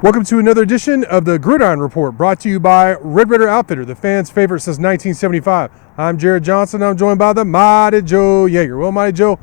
Welcome to another edition of the Gridiron Report, brought to you by Red Raider Outfitter, the fans' favorite since 1975. I'm Jared Johnson. I'm joined by the Mighty Joe Yeager. Well, Mighty Joe,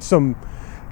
some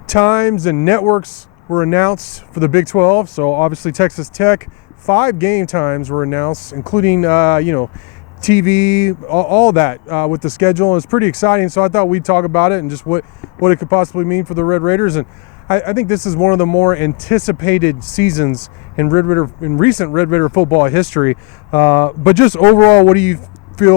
times and networks were announced for the Big 12. So obviously Texas Tech, 5 game times were announced, including TV, all that with the schedule. And it's pretty exciting. So I thought we'd talk about it and just what it could possibly mean for the Red Raiders. And I think this is one of the more anticipated seasons in recent Red Raider football history. But just overall, what do you feel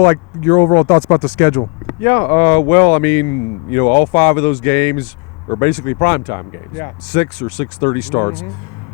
like your overall thoughts about the schedule? Yeah, well, I mean, all 5 of those games are basically primetime games. Yeah. 6 or 6:30 starts.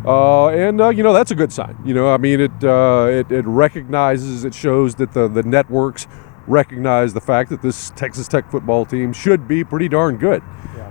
And that's a good sign. It recognizes, it shows that the networks recognize the fact that this Texas Tech football team should be pretty darn good.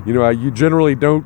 Yeah. You generally don't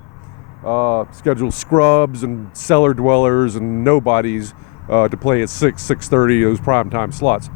schedule scrubs and cellar dwellers and nobodies to play at 6:30, those primetime slots.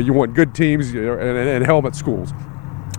You want good teams and helmet schools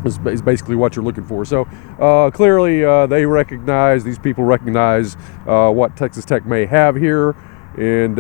is basically what you're looking for. So clearly these people recognize what Texas Tech may have here, and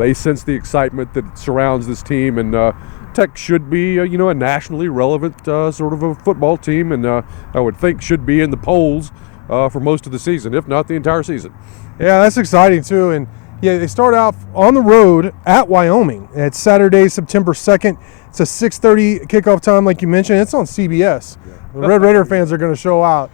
they sense the excitement that surrounds this team, and Tech should be a nationally relevant sort of a football team, and I would think should be in the polls for most of the season, if not the entire season. Yeah, that's exciting too. And yeah, they start off on the road at Wyoming. It's Saturday, September 2nd. It's a 6:30 kickoff time, like you mentioned. It's on CBS. Yeah. The Red Raider fans are going to show out.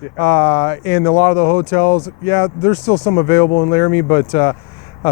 Yeah. And a lot of the hotels, there's still some available in Laramie, but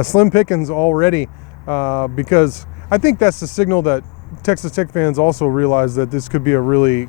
slim pickings already, because I think that's the signal that Texas Tech fans also realize that this could be a really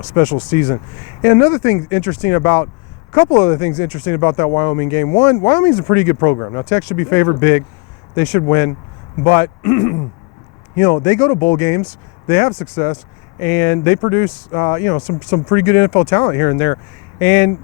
special season. And another thing interesting about a couple other things interesting about that Wyoming game. One, Wyoming's a pretty good program. Now, Tech should be favored big. They should win. But, they go to bowl games. They have success. And they produce, some pretty good NFL talent here and there. And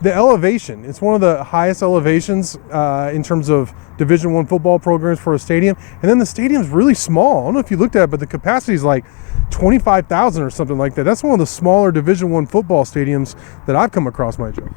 the elevation, it's one of the highest elevations in terms of Division I football programs for a stadium. And then the stadium's really small. I don't know if you looked at it, but the capacity is like 25,000 or something like that. That's one of the smaller Division I football stadiums that I've come across, my Joe.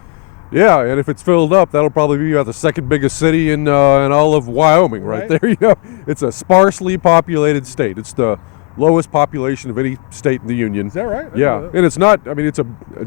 Yeah, and if it's filled up, that'll probably be the second biggest city in all of Wyoming, right there. It's a sparsely populated state. It's the lowest population of any state in the union. Is that right? Yeah, and it's not. I mean, it's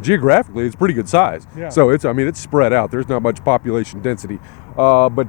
geographically, it's pretty good size. Yeah. So it's spread out. There's not much population density. That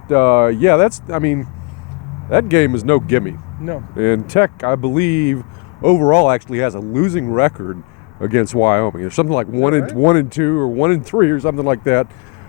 game is no gimme. No. And Tech, I believe, overall actually has a losing record against Wyoming. It's something like 1-2 or 1-3 or something like that.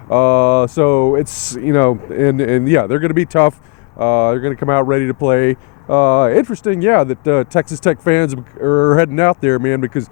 So it's they're going to be tough. They're going to come out ready to play. Interesting, that Texas Tech fans are heading out there, man, because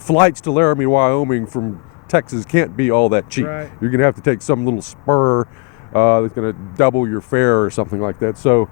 flights to Laramie, Wyoming from Texas can't be all that cheap. Right. You're going to have to take some little spur that's going to double your fare or something like that. So,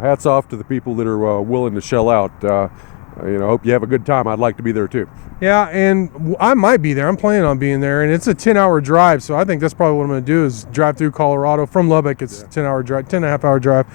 hats off to the people that are willing to shell out. Hope you have a good time. I'd like to be there too. Yeah, and I might be there. I'm planning on being there, and it's a 10-hour drive, so I think that's probably what I'm going to do is drive through Colorado. From Lubbock, it's 10-hour drive, 10.5-hour drive,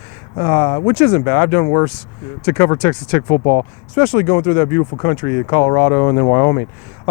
which isn't bad. I've done worse to cover Texas Tech football, especially going through that beautiful country of Colorado and then Wyoming.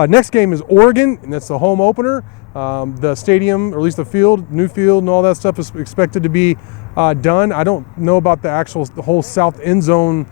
Next game is Oregon, and that's the home opener. The stadium, or at least the new field and all that stuff is expected to be done. I don't know about the whole south end zone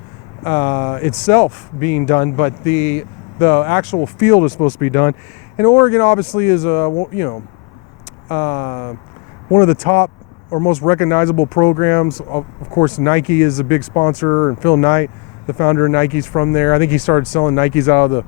itself being done, but the actual field is supposed to be done. And Oregon obviously is one of the top or most recognizable programs. Of course, Nike is a big sponsor, and Phil Knight, the founder of Nike's from there. I think he started selling Nikes out of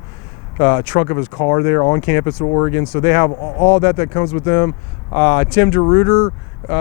the trunk of his car there on campus at Oregon. So they have all that comes with them. Tim DeRuyter,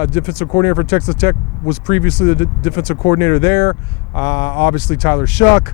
defensive coordinator for Texas Tech, was previously the defensive coordinator there. Obviously Tyler Shuck.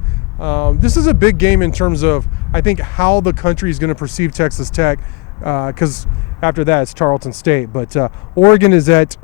This is a big game in terms of, I think, how the country is going to perceive Texas Tech, because after that it's Tarleton State. But Oregon is at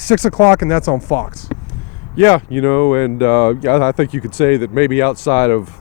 6 o'clock, and that's on Fox. Yeah, I think you could say that maybe outside of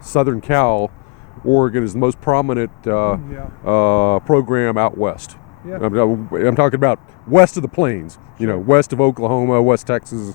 Southern Cal, Oregon is the most prominent program out west. Yeah. I'm talking about west of the plains, west of Oklahoma, West Texas.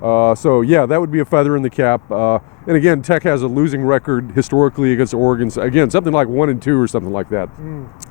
That would be a feather in the cap. And again, Tech has a losing record historically against Oregon. Again, something like 1-2 or something like that.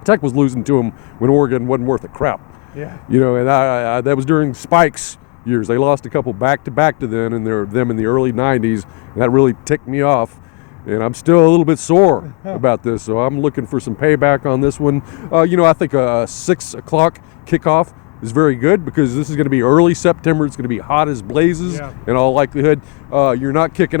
Tech was losing to them when Oregon wasn't worth a crap. Yeah. And that was during Spike's years. They lost a couple back-to-back to them in the early 90s, and that really ticked me off. And I'm still a little bit sore about this, so I'm looking for some payback on this one. I think a 6 o'clock kickoff is very good because this is going to be early September. It's going to be hot as blazes in all likelihood. You're not kicking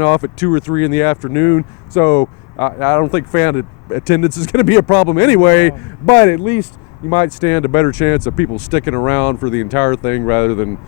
off at 2 or 3 in the afternoon, so I don't think fan attendance is going to be a problem anyway, but at least you might stand a better chance of people sticking around for the entire thing rather than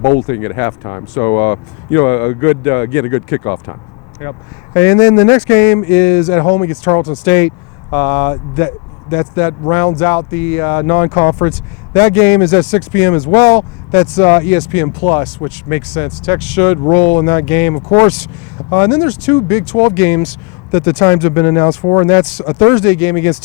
bolting at halftime. So, a good kickoff time. Yep. And then the next game is at home against Tarleton State. That rounds out the non-conference. That game is at 6 p.m. as well. That's ESPN Plus, which makes sense. Tech should roll in that game, of course. And then there's 2 Big 12 games that the times have been announced for, and that's a Thursday game against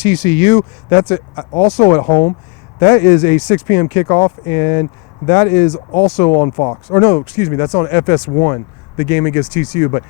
TCU. That's also at home. That is a 6 p.m. kickoff, and that is also on Fox. Or no, excuse me, that's on FS1, the game against TCU. But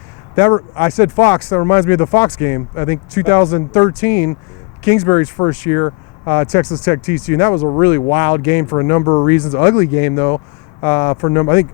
I said Fox. That reminds me of the Fox game. I think 2013, Kingsbury's first year, Texas Tech TCU, and that was a really wild game for a number of reasons. Ugly game though, I think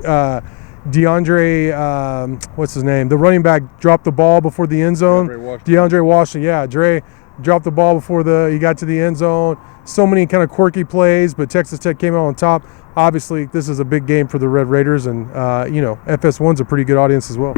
DeAndre, what's his name? The running back dropped the ball before the end zone. DeAndre Washington, yeah. Dre dropped the ball before he got to the end zone. So many kind of quirky plays, but Texas Tech came out on top. Obviously, this is a big game for the Red Raiders, and FS1's a pretty good audience as well.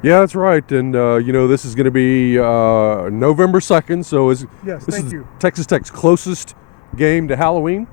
Yeah, that's right. And, this is going to be November 2nd. So this is Texas Tech's closest game to Halloween.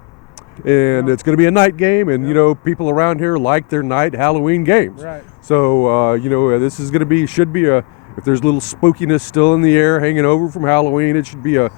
And it's going to be a night game. And, people around here like their night Halloween games. Right. So, this is going to should be if there's a little spookiness still in the air hanging over from Halloween, it should be a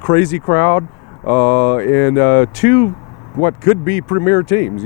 crazy crowd. And 2 what could be premier teams.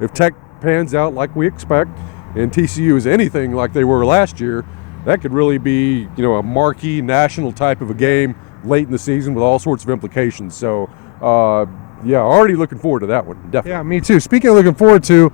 If Tech pans out like we expect, and TCU is anything like they were last year, that could really be, a marquee national type of a game late in the season with all sorts of implications. So, already looking forward to that one, definitely. Yeah, me too. Speaking of looking forward to,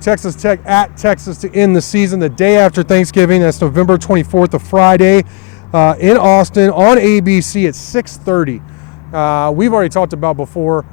Texas Tech at Texas to end the season the day after Thanksgiving. That's November 24th, a Friday, in Austin on ABC at 6:30. We've already talked about before,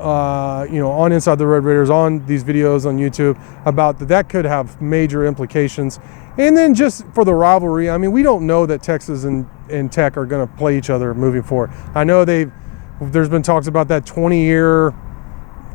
on Inside the Red Raiders, on these videos on YouTube, about that could have major implications. And then just for the rivalry, I mean, we don't know that Texas and Tech are going to play each other moving forward. I know there's been talks about that 20-year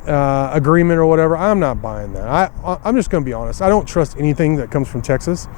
agreement or whatever. I'm not buying that. I'm just going to be honest. I don't trust anything that comes from Texas.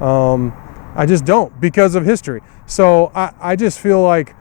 I just don't, because of history. So I just feel like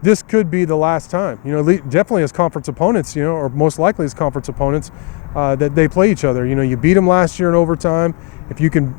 this could be the last time, definitely as conference opponents, or most likely as conference opponents, that they play each other. You beat them last year in overtime. If you can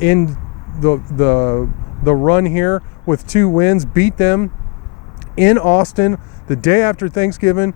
end the run here with 2 wins, beat them in Austin the day after Thanksgiving,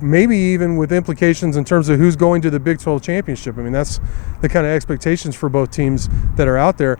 maybe even with implications in terms of who's going to the Big 12 championship. I mean, that's the kind of expectations for both teams that are out there.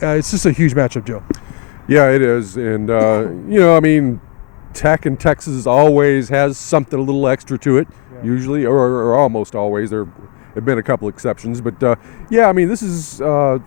It's just a huge matchup, Joe. Yeah, it is. And, Tech and Texas always has something a little extra to it, usually, or almost always. There have been a couple exceptions. But, this is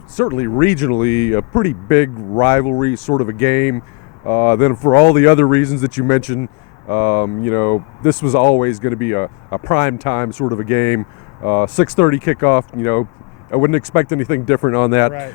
certainly regionally a pretty big rivalry sort of a game. Then for all the other reasons that you mentioned, this was always going to be a prime time sort of a game. 6:30 kickoff, I wouldn't expect anything different on that. Right.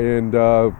And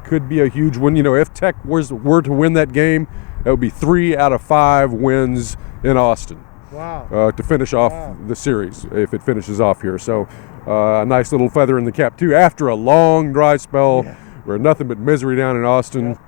could be a huge win. If Tech were to win that game, that would be 3 out of 5 wins in Austin. Wow. To finish off the series, if it finishes off here. So a nice little feather in the cap, too. After a long, dry spell where nothing but misery down in Austin,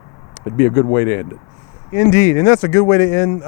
it'd be a good way to end it. Indeed, and that's a good way to end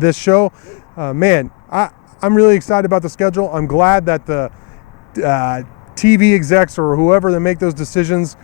this show. I'm really excited about the schedule. I'm glad that the TV execs or whoever that make those decisions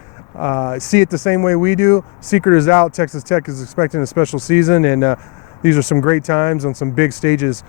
see it the same way we do. Secret is out. Texas Tech is expecting a special season, and these are some great times on some big stages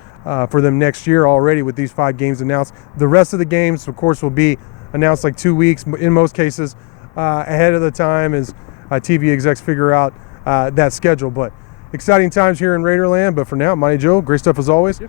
for them next year already with these 5 games announced. The rest of the games, of course, will be announced like 2 weeks in most cases ahead of the time as TV execs figure out that schedule. But exciting times here in Raiderland. But for now, Monty Joe, great stuff as always.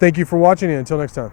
Thank you for watching, and until next time.